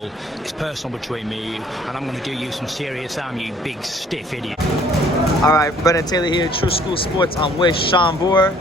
It's personal between me and you, and I'm going to do you some serious harm, you big stiff idiot. All right, Brendan Taylor here, True School Sports. I'm with Sean Brewer.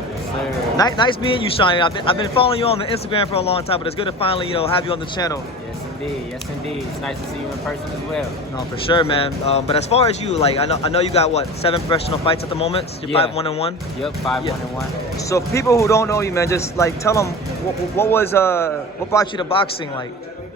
Nice meeting you, Sean. I've been following you on the Instagram for a long time, but it's good to finally, have you on the channel. Yes, indeed. Yes, indeed. It's nice to see you in person as well. No, for sure, man. But as far as you, like, I know you got what, 7 professional fights at the moment. You're 5-1-1. Yep, 5-1-1. So for people who don't know you, man, just like tell them what brought you to boxing, like.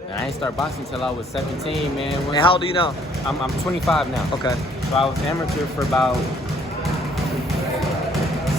I ain't start boxing until I was 17, man. And how old are you now? I'm 25 now. Okay. So I was amateur for about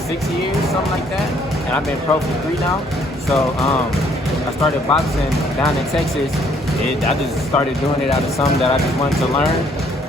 6 years, something like that. And I've been pro for 3 now. So I started boxing down in Texas. I just started doing it out of something that I just wanted to learn.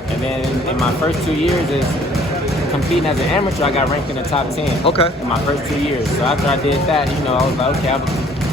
And then in my first 2 years is competing as an amateur, I got ranked in the top 10. Okay. In my first 2 years. So after I did that, I was like, okay,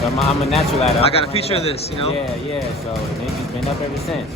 I'm a natural at it. I got a future in this, Yeah. So it's just been up ever since.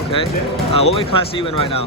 Okay. What weight class are you in right now?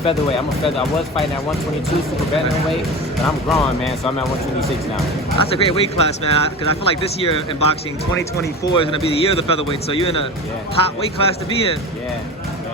Featherweight. I'm a feather. I was fighting at 122 super veteran weight, but I'm growing, man. So I'm at 126 now. That's a great weight class, man. Because I feel like this year in boxing, 2024 is gonna be the year of the featherweight. So you're in a hot weight class to be in. Yeah.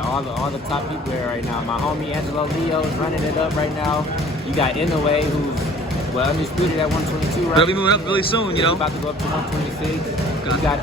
All the top people here right now. My homie Angelo Leo is running it up right now. You got Inouye, who's undisputed at 122 right. They'll be moving up really soon, He's about to go up to 126. You got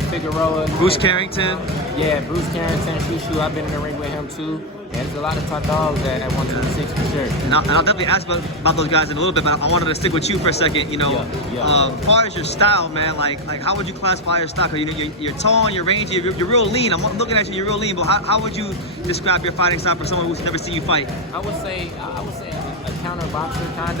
Figueroa. Bruce Carrington. Yeah, Bruce Carrington, Shushu. I've been in the ring with him too. Yeah, there's a lot of top dogs at 126 for sure. And I'll definitely ask about those guys in a little bit, but I wanted to stick with you for a second. As far as your style, man, like how would you classify your style? Cause you're tall, you're rangy, you're real lean. I'm looking at you, you're real lean. But how would you describe your fighting style for someone who's never seen you fight? I would say a counter boxer kind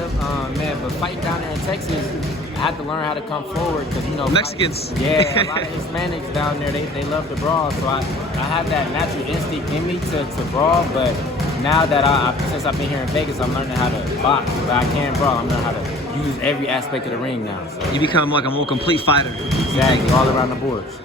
of, man. But fighting down there in Texas, I had to learn how to come forward because Mexicans. Yeah, a lot of Hispanics down there, they love to brawl. So I have that natural instinct in me to brawl. But now that since I've been here in Vegas, I'm learning how to box. But I can't brawl. I'm learning how to use every aspect of the ring now. So. You become like a more complete fighter. Exactly, all around the boards.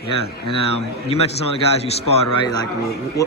Yeah, and you mentioned some of the guys you sparred, right? Like,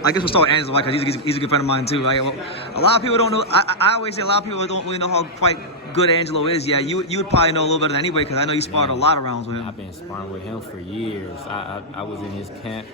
I guess we'll start with Angelo, right? Because he's a good friend of mine too, right? Well, a lot of people don't know. I always say a lot of people don't really know how quite good Angelo is. Yeah, you would probably know a little better than anybody because I know you sparred a lot of rounds with him. I've been sparring with him for years. I was in his camp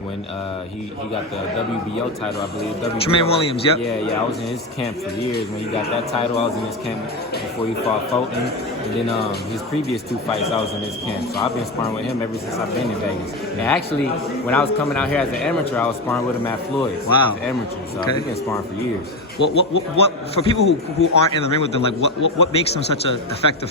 when he got the WBO title, I believe. Tremaine Williams, yep. Yeah, I was in his camp for years. When he got that title, I was in his camp before he fought Fulton. And then his previous 2 fights, I was in his camp. So I've been sparring with him ever since I've been in Vegas. And actually, when I was coming out here as an amateur, I was sparring with him at Floyd's. Wow. As an amateur. So we've been sparring for years. What for people who aren't in the ring with them, like what makes him such an effective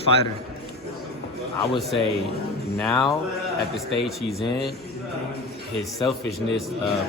fighter? I would say now, at the stage he's in, his selfishness of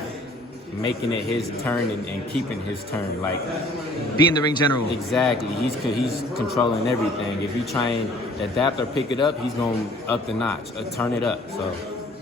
making it his turn and keeping his turn, like being the ring general. Exactly, he's controlling everything. If he try and adapt or pick it up, he's gonna up the notch, turn it up. So,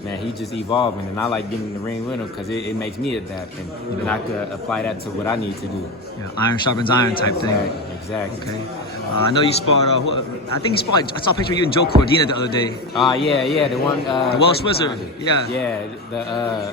man, he just evolving, and I like getting in the ring with him because it makes me adapt, and I could apply that to what I need to do. Yeah, iron sharpens iron type thing. Exactly. Okay. I know you sparred. I think you sparred. I saw a picture of you and Joe Cordina the other day. Yeah, the one. The Welsh Wizard. Yeah. Yeah, the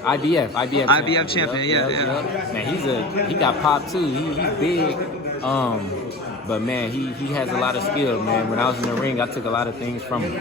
IBF champion. Yeah. Man, he got popped too. He's big. But man, he has a lot of skill, man. When I was in the ring, I took a lot of things from him.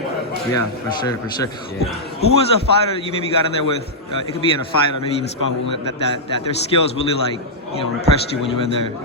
Yeah, for sure. Yeah. Who was a fighter that you maybe got in there with? It could be in a fight or maybe even sparring that their skills really like impressed you when you were in there,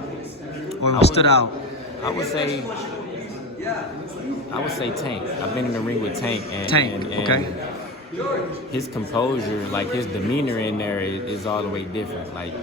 or stood out. I would say Tank. I've been in the ring with Tank. Okay. His composure, like his demeanor in there is all the way different. Like,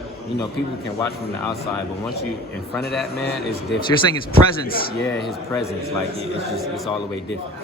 people can watch from the outside, but once you in front of that man, it's different. So you're saying his presence? Yeah, his presence. Like, it's all the way different.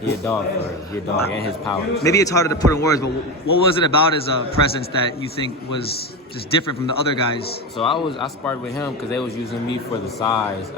He a dog for real. He a dog, and his power. Maybe it's harder to put in words, but what was it about his presence that you think was just different from the other guys? So I sparred with him because they was using me for the size,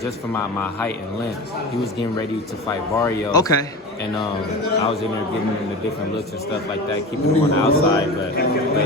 just for my height and length. He was getting ready to fight Barrio. Okay. And I was in there giving him the different looks and stuff like that, keeping him on the outside. But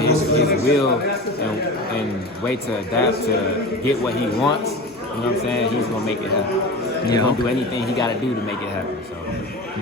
his will and way to adapt to get what he wants, you know what I'm saying? He's gonna make it happen. He's gonna do anything he gotta do to make it happen. So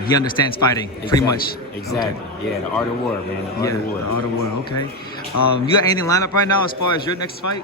he understands fighting, pretty much. Exactly. Okay. Yeah, the art of war, man. The art of war. Okay. You got anything lined up right now as far as your next fight?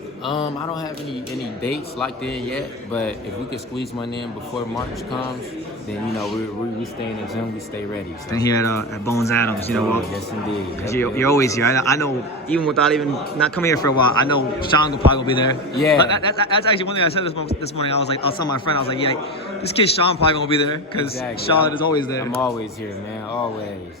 I don't have any dates locked in yet, but if we could squeeze one in before March comes, then you know we stay in the gym, we stay ready. So. And here at Bones Adams, you know. Yes, indeed. Yep, You're always here. I know, even without even not coming here for a while, I know Sean will probably be there. Yeah. That's actually one thing I said this morning. I was telling my friend, I was like, yeah, this kid Sean probably gonna be there because Exactly. Charlotte is always there. I'm always here, man. Always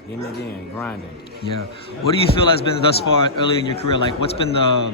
getting it in, grinding. Yeah. What do you feel has been thus far early in your career? Like, what's been the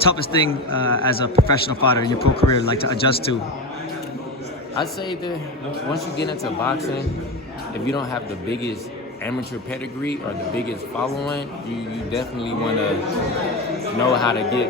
toughest thing as a professional fighter in your pro career, like to adjust to? I'd say that once you get into boxing, if you don't have the biggest amateur pedigree or the biggest following, you definitely want to know how to get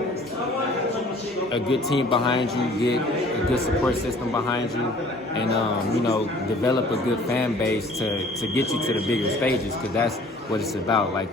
a good team behind you, get a good support system behind you, and you know, develop a good fan base to get you to the bigger stages, because that's what it's about. Like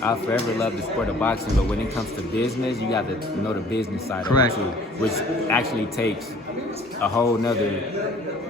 I forever love the sport of boxing, but when it comes to business, you got to know the business side Correct. of it too, which actually takes a whole nother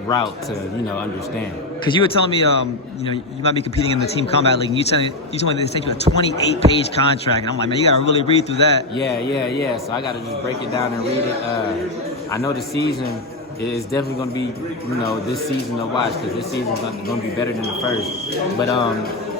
route to, you know, understand. Because you were telling me, you know, you might be competing in the Team Combat League, and you told me they sent you a 28-page contract, and I'm like, man, you got to really read through that. Yeah. So I got to just break it down and read it. I know the season is definitely going to be, you know, this season to watch, because this season's going to be better than the first. But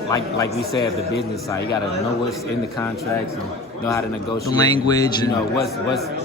like we said, the business side, you got to know what's in the contracts and know how to negotiate. The language. You know, what's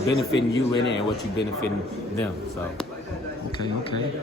benefiting you in it and what you benefiting them. So. Okay.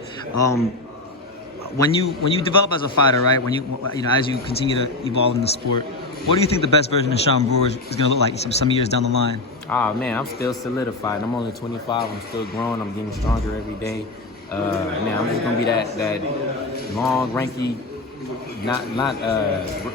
When you develop as a fighter, right? When you know, as you continue to evolve in the sport, what do you think the best version of Sean Brewer is going to look like some years down the line? Oh man, I'm still solidified. I'm only 25. I'm still growing. I'm getting stronger every day. Man, I'm just gonna be that long, rangy,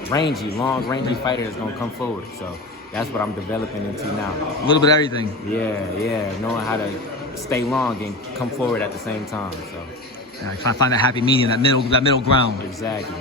rangy, long, rangy fighter that's gonna come forward. So that's what I'm developing into now. A little bit of everything. Yeah, knowing how to stay long and come forward at the same time. So. Yeah, trying to find that happy medium, that middle ground. Exactly.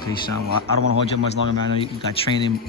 Okay, Sean. Well, I don't want to hold you up much longer, man. I know you got training.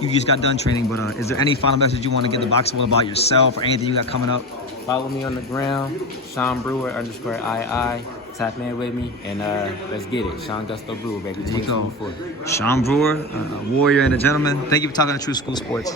You just got done training, but is there any final message you want to give the boxing world about yourself or anything you got coming up? Follow me on the ground, Sean Brewer _II. Tap in with me, and let's get it. Sean Gusto Brewer, baby. There you go. 2024. Sean Brewer, a warrior and a gentleman. Thank you for talking to True School Sports.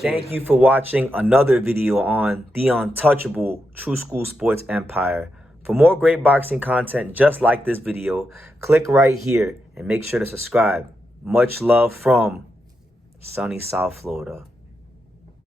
Thank you for watching another video on the untouchable True School Sports empire. For more great boxing content just like this video, click right here and make sure to subscribe. Much love from sunny South Florida.